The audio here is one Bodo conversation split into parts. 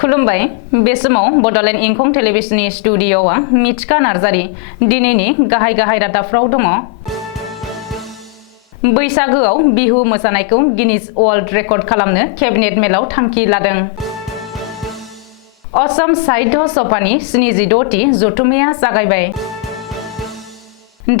खुलुमबाय बे समाव बडोलेण्ड इंखं टेलिभिजननि स्टुडिय'आव आं मिथिका नार्जारी दिनैनि गाहाय रादाबफ्राव दङ। बैसागोआव बिहु मोसानायखौ गिनिज वर्ल्ड रेकर्ड खालामनो केबिनेट मेलाव थांखि लादों। असम साहित्य सभानि 76थि जथुम्माया जागायबाय।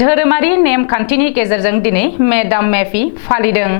धोरोमारि नेमखान्थिनि गेजेरजों दिनै मेदाम मेफि फालिदों।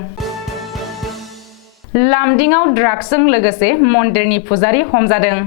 लामदिंआव ड्राग्सजों लोगोसे मन्दिरनि पुजारी हमजादों।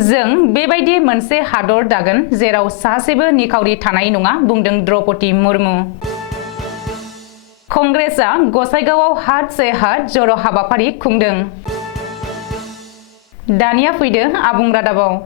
जों बेबायदि मोनसे हादर दागोन जेराव सासेबो निखावरि थानाय नङा बुंदों द्रौपदी मुर्मु। कंग्रेसआ गसाइगावआव हात से हात जर' हाबाफारि खुंदों। दानिया फैदो आबुं रादाबाव।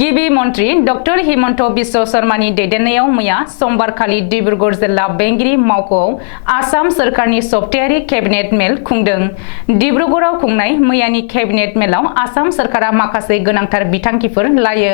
गिबि मन्त्री डक्टर हिमन्त बिश्व शर्मानि दैदेननायाव मैया समबारखालि डिब्रुगड़ जिल्ला बेंगिरि मावख'आव आसाम सोरखारनि सप्तायारि केबिनेट मेल खुंदों। डिब्रुगड़आव खुंनाय मैयानि केबिनेट मेलाव आसाम सोरखारा माखासे गोनांथार बिथांखिफोर लायो।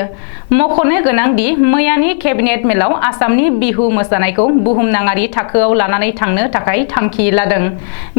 मख'नो गोनांदि मैयानि केबिनेट मेलाव आसामनि बिहु मोसानायखौ बुहुमनाङारि थाखोआव लानानै थांनो थाखाय थांखि लादों।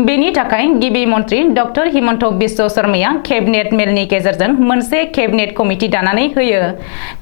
बेनि थाखाय गिबि मन्त्री डक्टर हिमन्त बिश्व शर्माया केबिनेट मेलनि गेजेरजों मोनसे केबिनेट कमिटि दानानै होयो।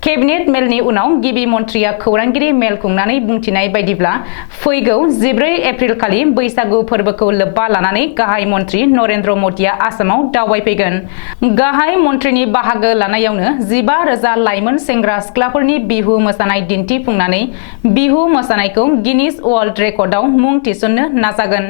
केबिनेट मेलनि उनाव गिबि मन्थ्रिया खौरांगिरि मेल खुंनानै बुंथिनाय बायदिब्ला फैगौ 14 एप्रिल खालि बैसागु फोरबोखौ लोब्बा लानानै गाहाय मन्थ्रि नरेन्द्र मदिया आसामाव दावबायफैगोन। गाहाय मन्थ्रिनि बाहागो लानायावनो 15,000 लाइमोन सेंग्रा सिख्लाफोरनि बिहु मोसानाय दिन्थिफुंनानै बिहु मोसानायखौ गिनिज वर्ल्ड रेकर्डआव मुं थिसननो नाजागोन।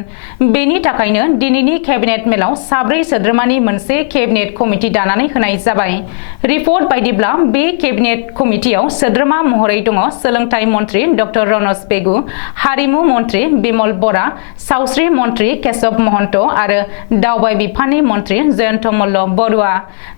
बेनि थाखायनो दिनैनि केबिनेट मेलाव 4 सोद्रोमानि मोनसे केबिनेट कमिटि दानानै होनाय जाबाय। रिपर्ट बायदिब्ला बे केबिनेट कमिटियाव सोद्रोमा महरै दङ सोलोंथाइ मन्थ्रि डक्टर रनज पेगु, हारिमु मन्थ्रि बिमल बरा, सावस्रि मन्थ्रि केशव महन्त आरो दावबाय बिफाननि मन्थ्रि जयन्त मल्ल बरुवा।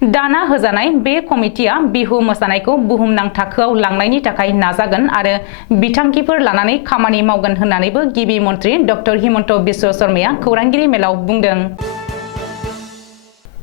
दाना होजानाय बे कमिटिया बिहु मोसानायखौ बुहुमनां थाखोआव लांनायनि थाखाय नाजागोन आरो बिथांखिफोर लानानै खामानि मावगोन होननानैबो गिबि मन्थ्रि डक्टर हिमन्त बिश्व शर्माया खौरांगिरि मेलाव बुंदों।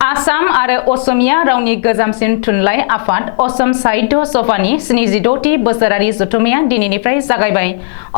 आसाम आरो असमिया रावनि गोजामसिन थुनलाइ आफाद असम साहित्य सभानि 76थि बोसोरारि जथुम्माया दिनैनिफ्राय जागायबाय।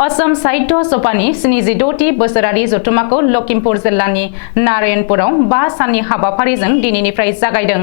असम साहित्य सभानि 76थि बोसोरारि जथुम्माखौ लखिमपुर जिल्लानि नारायणपुराव 5 साननि हाबाफारिजों दिनैनिफ्राय जागायदों।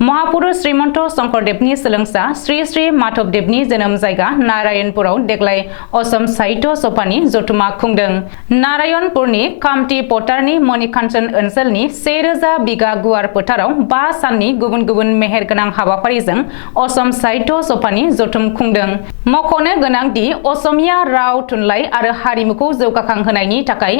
महापुरुष श्रीमन्त शंकरदेवनि सोलोंसा श्री श्री माधवदेवनि जोनोम जायगा नारायणपुराव देग्लाय असम साहित्य सभानि जथुम्मा खुंदों। नारायणपुरनि कामति पटारनि मणिकान्चन ओनसोलनि 1000 बिगा गुवार फोथाराव 5 साननि गुबुन गुबुन मेहेरगोनां हाबाफारिजों असम साहित्य सभानि जथुम खुंदों। मख'नो गोनांदि असमिया राव थुनलाइ आरो हारिमुखौ जौगाखांहोनायनि थाखाय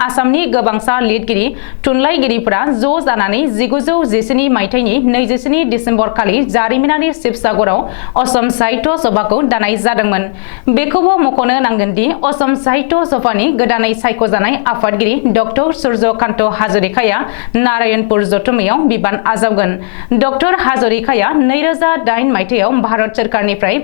आसामनि गोबांसा लिरगिरि थुनलाइगिरिफोरा ज' जानानै 1917 मायथाइनि 27 डिसेम्बर खालि जारिमिनारि शिबसागराव असम साहित्य सभाखौ दानाय जादोंमोन। बेखौबो मख'नो नांगोनदि असम साहित्य सभानि गोदानै सायख'जानाय आफादगिरि डक्टर सूर्यकान्त हाजरिकाया नारायणपुर जथुम्मायाव बिबान आजावगोन। डक्टर हाजरिकाया 2008 मायथाइयाव भारत सोरखारनिफ्राय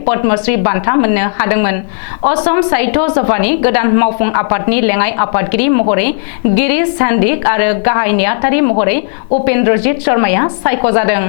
पद्मश्री बान्था मोननो हादोंमोन। असम साहित्य सभानि गोदान मावफुं आफादनि लेङाइ आफादगिरि महरै गिरीश सान्दिक आरो गाहाय नेहाथारि महरै उपेन्द्रजीत शर्माया सायख'जादों।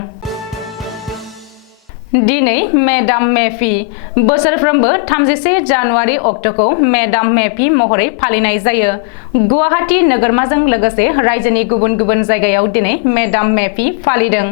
दिनै मेदाम मेफि बोसोरफ्रोमबो 31 जानुवारि अक्ट'खौ मेदाम मेफि महरै फालिनाय जायो। गुवाहाटी नोगोरमाजों लोगोसे रायजोनि गुबुन गुबुन जायगायाव दिनै मेदाम मेफि फालिदों।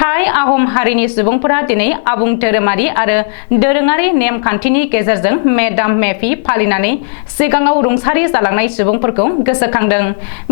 थाई आहम हारिनि सुबुंफोरा दिनै आबुं धोरोमारि आरो दोरोङारि नेमखान्थिनि गेजेरजों मेदाम मेफि फालिनानै सिगाङाव रुंसारि जालांनाय सुबुंफोरखौ गोसोखांदों।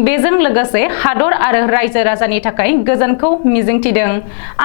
बेजों लोगोसे हादर आरो रायजो राजानि थाखाय गोजोनखौ मिजिंथिदों।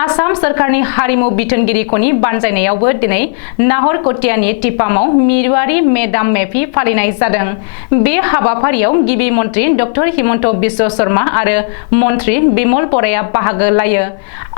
आसाम सोरखारनि हारिमु बिथोनगिरि खनि बानजायनायावबो दिनै नाहरकटियानि टिपामाव मिरुआरि मेदाम मेफि फालिनाय जादों। बे हाबाफारियाव गिबि मन्थ्रि डक्टर हिमन्त बिश्व शर्मा आरो मन्थ्रि बिमल बराया बाहागो लायो।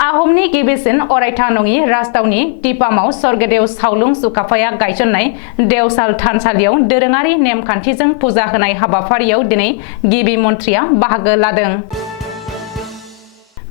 आहमनि गिबिसिन अरायथा नङि राजथावनि टिपामाव स्वर्गदेव सावलुं सुकाफाया गायसननाय देवसाल थानसालियाव दोरोङारि नेमखान्थिजों फुजा होनाय हाबाफारियाव दिनै गिबि मन्थ्रिया बाहागो लादों।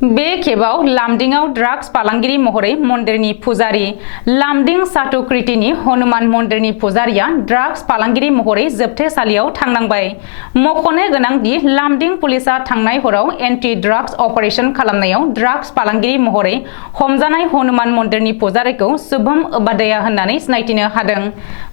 बे खेबाव लामदिंआव ड्राग्स फालांगिरि महरै मन्दिरनि पुजारी लामदिं साथुकृतिनि हनुमान मन्दिरनि पुजारीया ड्राग्स फालांगिरि महरै जोबथेसालियाव थांनांबाय। मख'नो गोनांदि लामदिं पुलिसा थांनाय हराव एन्टि ड्राग्स अपारेशन खालामनायाव ड्राग्स फालांगिरि महरै हमजानाय हनुमान मन्दिरनि पुजारीखौ शुभम उपाध्याय होननानै सिनायथिनो हादों।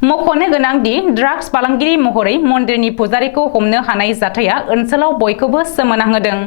मख'नो गोनांदि ड्राग्स फालांगिरि महरै मन्दिरनि पुजारीखौ हमनो हानाय जाथाया ओनसोलाव बयखौबो सोमोनांहोदों।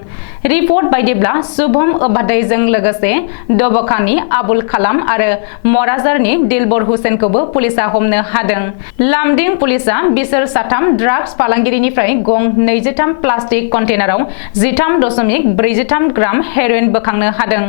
रिपर्ट बायदिब्ला शुभम उपाध्यायजों लोगोसे दबकानि आबुल कालाम आरो मराजारनि दिलबर हुसेनखौबो पुलिसा हमनो हादों। लामदिं पुलिसा बिसोर साथाम ड्राग्स फालांगिरिनिफ्राय गं 23 प्लास्टिक कन्टेनाराव 13.43 ग्राम हेर'इन बोखांनो हादों।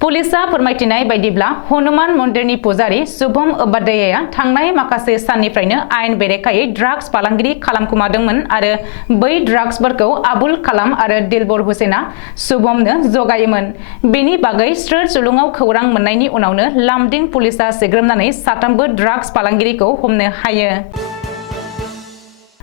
पुलिसा फोरमायथिनाय बायदिब्ला हनुमान मन्दिरनि पुजारी शुभम उपाध्यायआ थांनाय माखासे साननिफ्रायनो आयेन बेरेखायै ड्राग्स फालांगिरि खालामखुमादोंमोन आरो बै ड्राग्सफोरखौ आबुल कालाम आरो दिलबर हुसेना शुभमनो जगायोमोन। बेनि बागै स्रोत सुलुङाव खौरां मोननायनि उनावनो लामदिं पुलिसा सिग्रोमनानै साथामबो ड्राग्स फालांगिरिखौ हमनो हायो।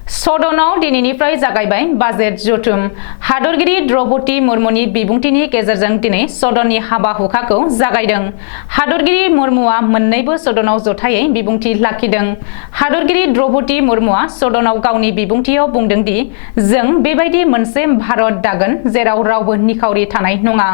सदनाव दिनैनिफ्राय जागायबाय बाजेट जथुम। हादरगिरि द्रौपदी मुर्मुनि बिबुंथिनि गेजेरजों दिनै सदननि हाबा हुखाखौ जागायदों। हादरगिरि मुर्मुआ मोन्नैबो सदनाव जथायै बिबुंथि लाखिदों। हादरगिरि द्रौपदी मुर्मुआ सदनाव गावनि बिबुंथियाव बुंदों दि जों बेबायदि मोनसे भारत दागोन जेराव रावबो निखावरि थानाय नङा।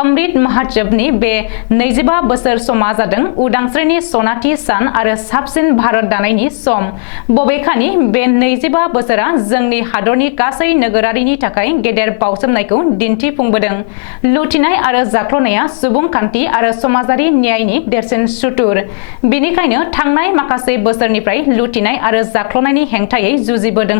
अमृत महोत्सवनि बे 25 बोसोर समा जादों उदांस्रिनि सनाथि सान आरो साबसिन भारत दानायनि सम। बबेखानि बे 25 बोसोरा जोंनि हादरनि गासै नोगोरारिनि थाखाय गेदेर बावसोमनायखौ दिन्थिफुंबोदों। लुथिनाय आरो जाख्ल'नाया सुबुंखान्थि आरो समाजारि न्यायनि देरसिन सुथुर। बेनिखायनो थांनाय माखासे बोसोरनिफ्राय लुथिनाय आरो जाख्ल'नायनि हेंथायै जुजिबोदों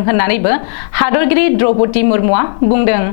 होननानैबो हादरगिरि द्रौपदी मुर्मुआ बुंदों।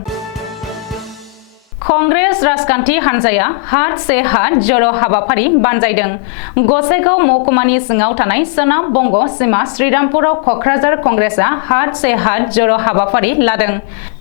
कंग्रेस राजखान्थि हान्जाया हात से हात जर' हाबाफारि बानजायदों। गसाइगाव महकुमानि सिङाव थानाय सोनाब बंग सिमा श्रीरामपुराव क'क्राझार कंग्रेसआ हात से हात जर' हाबाफारि लादों।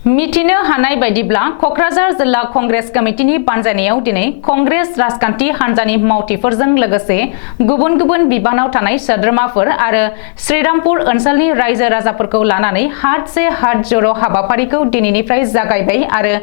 मिथिनो हानाय बायदिब्ला क'क्राझार जिल्ला कंग्रेस कमिटिनि बानजायनायाव दिनै कंग्रेस राजखान्थि हान्जानि मावथिफोरजों लोगोसे गुबुन गुबुन बिबानाव थानाय सोद्रोमाफोर आरो श्रीरामपुर ओनसोलनि रायजो राजाफोरखौ लानानै हात से हात जर' हाबाफारिखौ दिनैनिफ्राय जागायबाय आरो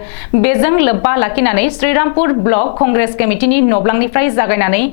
बेजों लोब्बा लाखिनानै श्रीरामपुर ब्लक कंग्रेस कमिटिनि नब्लांनिफ्राय जागायनानै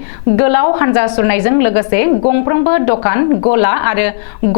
गोलाव हान्जा सुरनायजों लोगोसे गंफ्रोमबो दखान गला आरो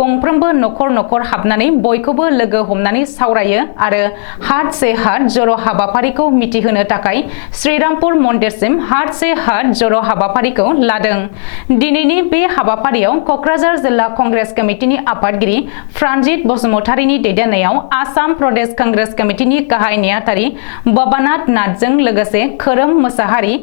गंफ्रोमबो नखर नखर हाबनानै बयखौबो लोगो हमनानै सावरायो आरो हात से हात जर' हाबाफारिखौ मिथिहोनो थाखाय श्रीरामपुर मन्दिरसिम हात से हात जर' हाबाफारिखौ लादों। दिनैनि बे हाबाफारियाव क'क्राझार जिल्ला कंग्रेस कमिटिनि आफादगिरि प्रानजित बसुमतारीनि दैदेननायाव आसाम प्रदेश कंग्रेस कमिटिनि गाहाय नेहाथारि बबानाथ नाथजों लोगोसे खोरोम मोसाहारि,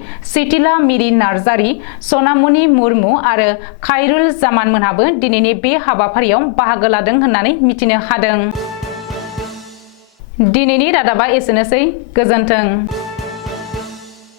सिथिला मिरि नार्जारी, सनामुनि मुर्मु आरो खायरुल जामान मोनहाबो दिनैनि बे हाबाफारियाव बाहागो लादों होननानै मिथिनो हादों। दिनैनि रादाबा एसेनोसै। गोजोन्थों।